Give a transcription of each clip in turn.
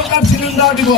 টকাৰ চিলিণ্ডাৰ দিব,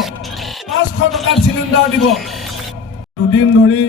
500 টকাৰ চিলিণ্ডাৰ দিব। দুদিন ধৰি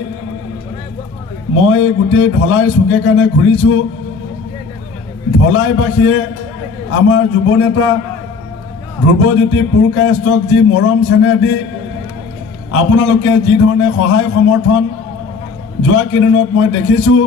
মই গোটেই ঢলাই চুকে কাণে ঘূৰিছোঁ। ঢলাইবাসীয়ে আমাৰ যুৱ নেতা ধ্ৰুৱজ্যোতি পুৰকায়স্থক যি মৰম চেনেহ দি আপোনালোকে যি ধৰণে সহায় সমৰ্থন যোৱা কেইদিনত মই দেখিছোঁ,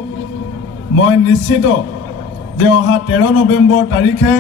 মই নিশ্চিত যে অহা 13 নৱেম্বৰ তাৰিখে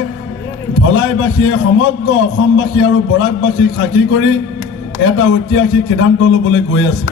ঢলাইবাসীয়ে সমগ্ৰ অসমবাসী আৰু বৰাকবাসীক সাক্ষী কৰি এটা ঐতিহাসিক সিদ্ধান্ত ল'বলৈ গৈ আছে।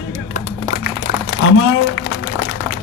আমাৰ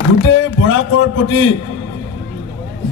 গোটেই বৰাকৰ প্ৰতি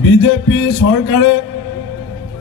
বিজেপি চৰকাৰে,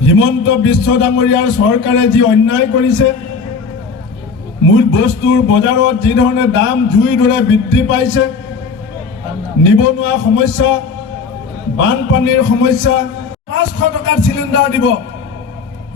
হিমন্ত বিশ্ব ডাঙৰীয়াৰ চৰকাৰে যি অন্যায় কৰিছে, মূল বস্তুৰ বজাৰত যি ধৰণে দাম জুইৰ দৰে বৃদ্ধি পাইছে, নিবনুৱা সমস্যা, বানপানীৰ সমস্যা, 500 টকাৰ চিলিণ্ডাৰ দিব।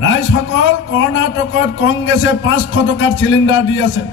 ৰাইজসকল, কৰ্ণাটকত কংগ্ৰেছে 500 টকাৰ চিলিণ্ডাৰ দি আছে,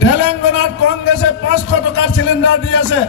তেলেংগানাত কংগ্ৰেছে 500 টকাৰ চিলিণ্ডাৰ দি আছে।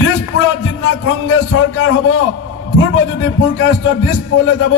দিছপুৰত যিদিনা কংগ্ৰেছ চৰকাৰ হ'ব, ধ্ৰুৱজ্যোতি পুৰকায়স্থ দিছপুৰলৈ যাব,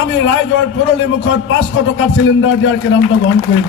আমি ৰাইজৰ পদূলি মুখত 500 টকাৰ চিলিণ্ডাৰ দিয়াৰ সিদ্ধান্ত গ্ৰহণ কৰিম।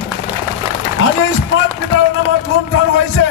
আজি স্মাৰ্ট মিটাৰৰ নামত লুণ্ঠন হৈছে,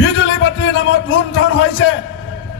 বিজুলী বাতিৰ নামত লুণ্ঠন হৈছে।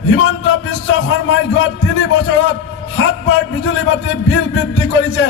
হিমন্ত বিশ্ব শৰ্মাই যোৱা 3 বছৰত 7 বাৰ বিজুলী বাতিৰ বিল বৃদ্ধি কৰিছে।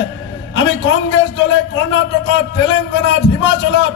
আমি কংগ্ৰেছ দলে কৰ্ণাটকত, তেলেংগানাত, হিমাচলত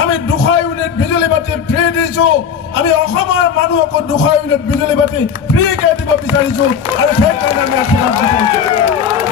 আমি 200 ইউনিট বিজুলী বাতি ফ্ৰী দিছোঁ। আমি অসমৰ মানুহকো 200 ইউনিট বিজুলী বাতি ফ্ৰীকে দিব বিচাৰিছোঁ আৰু সেইকাৰণে আমি আশীৰ্বাদ বিচাৰিছোঁ।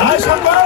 ৰাইজসকল,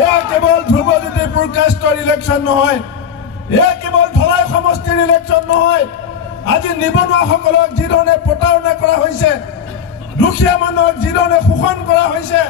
এয়া কেৱল ধ্ৰুৱজ্যোতি পুৰকায়স্থৰ ইলেকশ্যন নহয়, এয়া কেৱল ঢলাই সমষ্টিৰ ইলেকশ্যন নহয়। আজি নিবনুৱাসকলক যি ধৰণে প্ৰতাৰণা কৰা হৈছে, দুখীয়া মানুহক যি ধৰণে শোষণ কৰা হৈছে,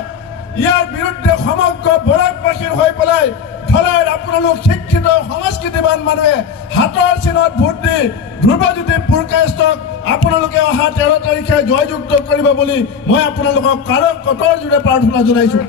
ইয়াৰ বিৰুদ্ধে সমগ্ৰ বৰাকবাসীৰ হৈ পেলাই ঢলাইত আপোনালোক শিক্ষিত সংস্কৃতিবান মানুহে হাতৰ চিনত ভোট দি ধ্ৰুৱজ্যোতি পুৰকায়স্থক আপোনালোকে অহা 13 তাৰিখে জয়যুক্ত কৰিব বুলি মই আপোনালোকক কাৰৰ কটৰ জোৰে প্ৰাৰ্থনা জনাইছোঁ।